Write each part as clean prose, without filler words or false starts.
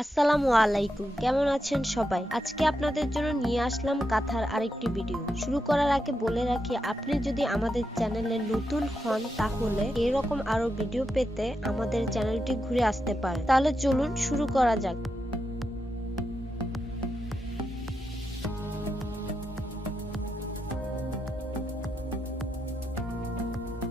আসসালামু আলাইকুম, কেমন আছেন সবাই? আজকে আপনাদের জন্য নিয়ে আসলাম কাঁথার আরেকটি ভিডিও। শুরু করার আগে বলে রাখি, আপনি যদি আমাদের চ্যানেলে নতুন হন তাহলে এরকম আরো ভিডিও পেতে আমাদের চ্যানেলটি ঘুরে আসতে পারেন। তাহলে চলুন শুরু করা যাক।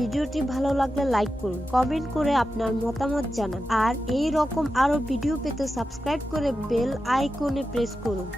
ভিডিওটি ভালো লাগলে লাইক করুন, কমেন্ট করে আপনার মতামত জানান, আর এই রকম আরো ভিডিও পেতে সাবস্ক্রাইব করে বেল আইকনে প্রেস করুন।